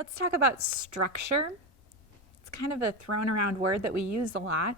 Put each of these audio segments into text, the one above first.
Let's talk about structure. It's kind of a thrown around word that we use a lot.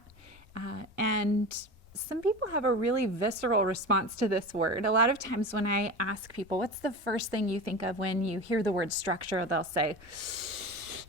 And some people have a really visceral response to this word. A lot of times when I ask people, what's the first thing you think of when you hear the word structure? They'll say,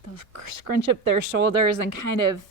they'll scrunch up their shoulders and kind of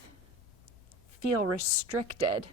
feel restricted.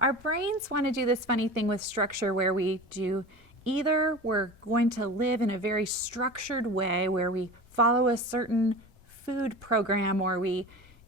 Our brains want to do this funny thing with structure where we do either we're going to live in a very structured way where we follow a certain food program or we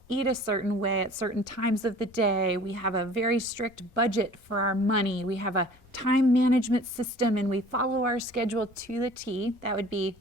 eat a certain way at certain times of the day. We have a very strict budget for our money. We have a time management system and we follow our schedule to the T. That would be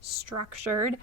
structured.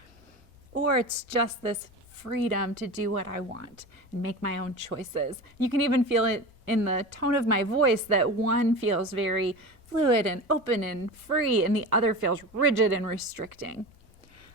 Or it's just this freedom to do what I want and make my own choices. You can even feel it in the tone of my voice that one feels very fluid and open and free and the other feels rigid and restricting.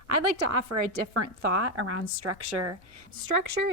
I'd like to offer a different thought around structure. Structure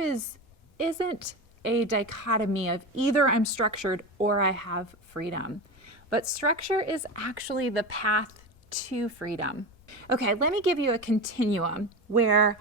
isn't a dichotomy of either I'm structured or I have freedom, but structure is actually the path to freedom. Okay, let me give you a continuum where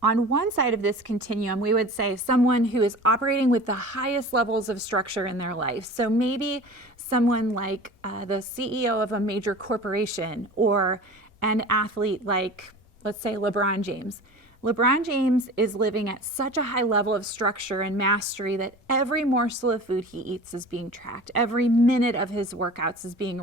on one side of this continuum, we would say someone who is operating with the highest levels of structure in their life. So maybe someone like the CEO of a major corporation or an athlete like, let's say, LeBron James. LeBron James is living at such a high level of structure and mastery that every morsel of food he eats is being tracked. Every minute of his workouts is being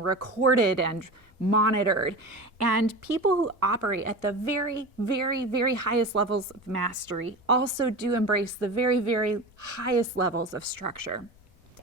recorded and monitored. And people who operate at the very, very, very highest levels of mastery also do embrace the very, very highest levels of structure.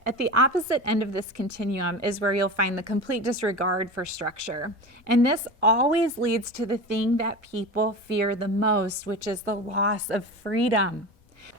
At the opposite end of this continuum is where you'll find the complete disregard for structure. And this always leads to the thing that people fear the most, which is the loss of freedom.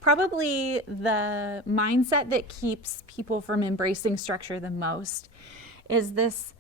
Probably the mindset that keeps people from embracing structure the most is this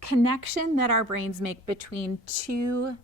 connection that our brains make between two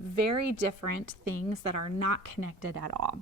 very different things that are not connected at all.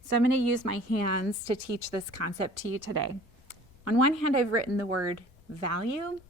So I'm going to use my hands to teach this concept to you today. On one hand, I've written the word value,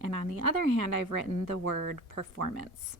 and on the other hand, I've written the word performance.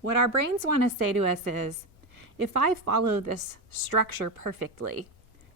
What our brains want to say to us is, if I follow this structure perfectly,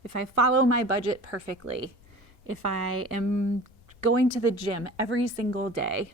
if I follow my budget perfectly, if I am going to the gym every single day,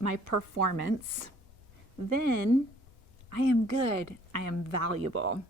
my performance, then I am good, I am valuable.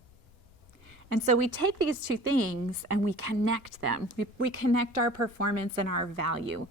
And so we take these two things and we connect them. We connect our performance and our value.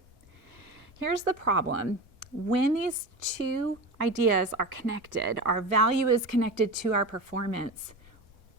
Here's the problem. When these two ideas are connected, our value is connected to our performance,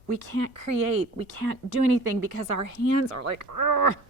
we can't create, we can't do anything because our hands are like,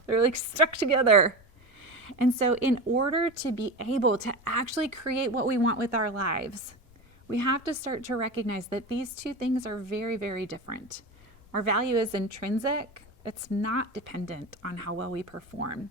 they're like stuck together. And so in order to be able to actually create what we want with our lives, we have to start to recognize that these two things are very, very different. Our value is intrinsic. It's not dependent on how well we perform.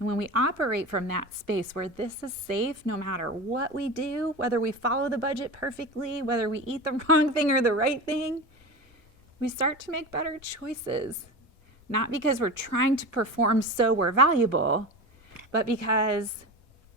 And when we operate from that space where this is safe no matter what we do, whether we follow the budget perfectly, whether we eat the wrong thing or the right thing, we start to make better choices. Not because we're trying to perform so we're valuable, but because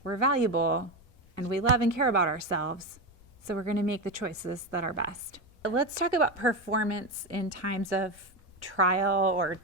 we're valuable and we love and care about ourselves. So we're going to make the choices that are best. Let's talk about performance in times of trial or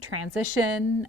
transition,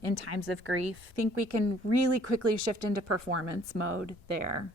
in times of grief. I think we can really quickly shift into performance mode there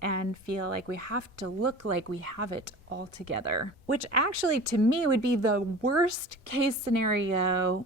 and feel like we have to look like we have it all together, which actually to me would be the worst case scenario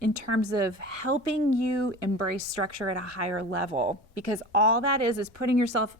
in terms of helping you embrace structure at a higher level, because all that is putting yourself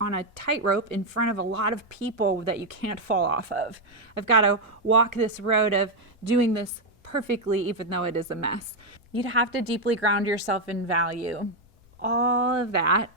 on a tightrope in front of a lot of people that you can't fall off of. I've got to walk this road of doing this perfectly, even though it is a mess. You'd have to deeply ground yourself in value. All of that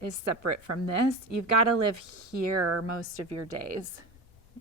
is separate from this. You've got to live here most of your days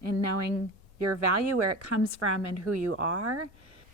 in knowing your value, where it comes from, and who you are.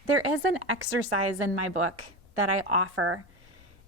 There is an exercise in my book that I offer.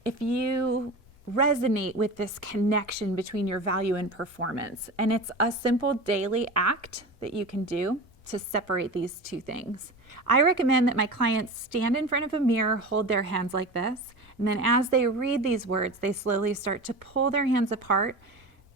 If you resonate with this connection between your value and performance, and it's a simple daily act that you can do to separate these two things. I recommend that my clients stand in front of a mirror, hold their hands like this, and then as they read these words, they slowly start to pull their hands apart,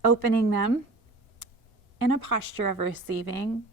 opening them, in a posture of receiving,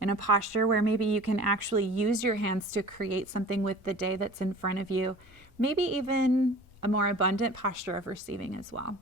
in a posture where maybe you can actually use your hands to create something with the day that's in front of you, maybe even a more abundant posture of receiving as well.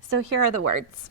So here are the words.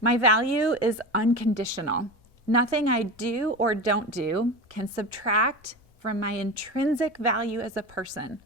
My value is unconditional. Nothing I do or don't do can subtract from my intrinsic value as a person.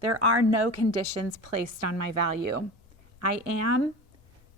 There are no conditions placed on my value. I am,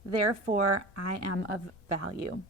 therefore I am of value.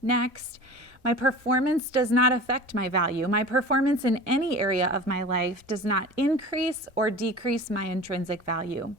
Next, my performance does not affect my value. My performance in any area of my life does not increase or decrease my intrinsic value.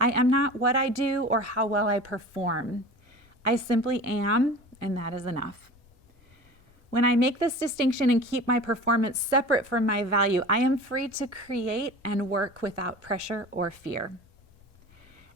I am not what I do or how well I perform. I simply am, and that is enough. When I make this distinction and keep my performance separate from my value, I am free to create and work without pressure or fear.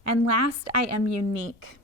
And last, I am unique.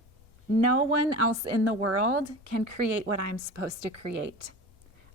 No one else in the world can create what I'm supposed to create.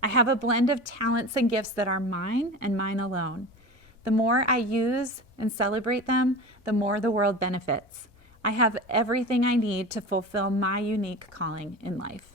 I have a blend of talents and gifts that are mine and mine alone. The more I use and celebrate them, the more the world benefits. I have everything I need to fulfill my unique calling in life.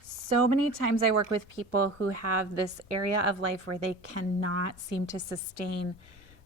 So many times I work with people who have this area of life where they cannot seem to sustain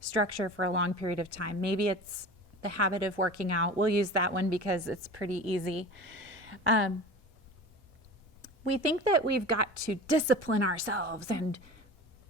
structure for a long period of time. Maybe it's the habit of working out. We'll use that one because it's pretty easy. We think that we've got to discipline ourselves and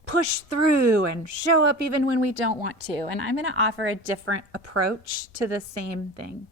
push through and show up even when we don't want to. And I'm going to offer a different approach to the same thing.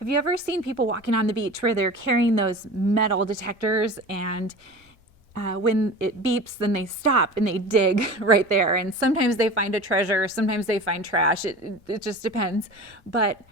Have you ever seen people walking on the beach where they're carrying those metal detectors and when it beeps, then they stop and they dig right there. And sometimes they find a treasure, sometimes they find trash. It just depends. But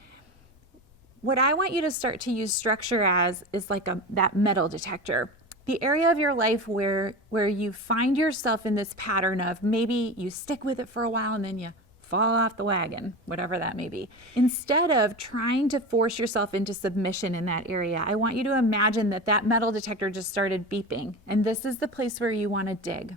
what I want you to start to use structure as is like that metal detector. The area of your life where you find yourself in this pattern of maybe you stick with it for a while and then you fall off the wagon, whatever that may be. Instead of trying to force yourself into submission in that area, I want you to imagine that metal detector just started beeping, and this is the place where you want to dig.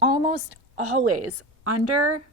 Almost always under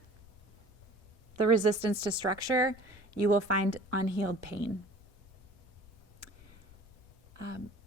the resistance to structure, you will find unhealed pain.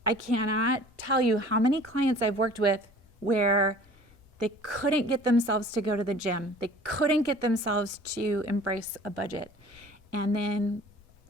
I cannot tell you how many clients I've worked with where they couldn't get themselves to go to the gym. They couldn't get themselves to embrace a budget. And then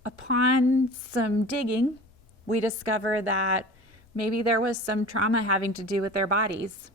upon some digging, we discover that maybe there was some trauma having to do with their bodies.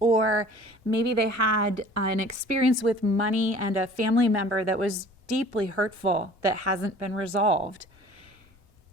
Or maybe they had an experience with money and a family member that was deeply hurtful that hasn't been resolved.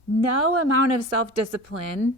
No amount of self-discipline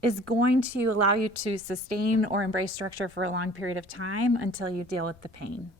is going to allow you to sustain or embrace structure for a long period of time until you deal with the pain.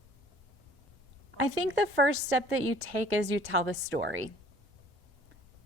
I think the first step that you take is you tell the story.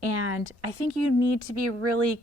And I think you need to be really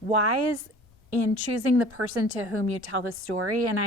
wise in choosing the person to whom you tell the story. And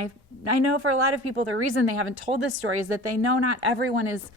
I know for a lot of people, the reason they haven't told this story is that they know not everyone is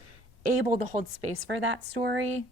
able to hold space for that story.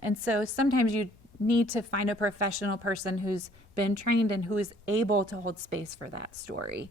And so sometimes you need to find a professional person who's been trained and who is able to hold space for that story,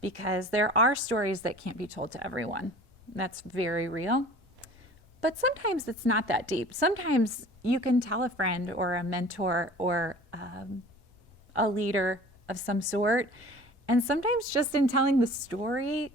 because there are stories that can't be told to everyone. That's very real. But sometimes it's not that deep. Sometimes you can tell a friend or a mentor or a leader of some sort, and sometimes just in telling the story,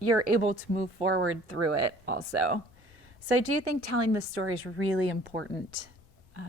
you're able to move forward through it also. So I do think telling the story is really important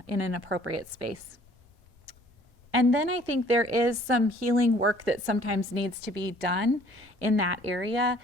in an appropriate space. And then I think there is some healing work that sometimes needs to be done in that area.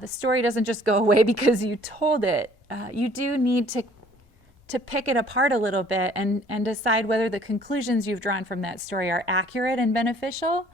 The story doesn't just go away because you told it. You do need to pick it apart a little bit and decide whether the conclusions you've drawn from that story are accurate and beneficial,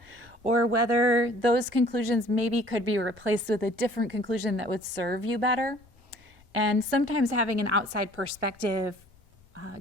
or whether those conclusions maybe could be replaced with a different conclusion that would serve you better. And sometimes having an outside perspective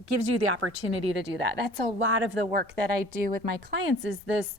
gives you the opportunity to do that. That's a lot of the work that I do with my clients is this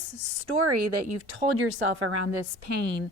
story that you've told yourself around this pain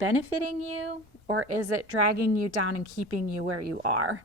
benefiting you, or is it dragging you down and keeping you where you are?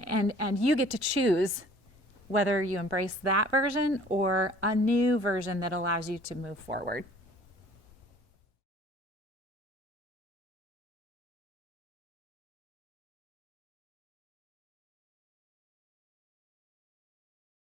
And you get to choose whether you embrace that version or a new version that allows you to move forward.